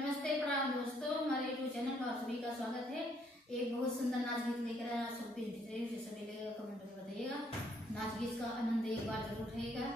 नमस्ते प्रणाम दोस्तों, हमारे यूट्यूब चैनल पर आप सभी का स्वागत है। एक बहुत सुंदर नाच गीत लेकर आए, आप सबके सभी लेकर कमेंट में बताइएगा। नाच गीत का आनंद एक बार जरूर उठाइएगा।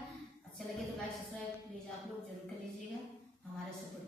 अच्छा लगे तो लाइक सब्सक्राइब प्लीज आप लोग जरूर कर लीजिएगा, हमारे सपोर्ट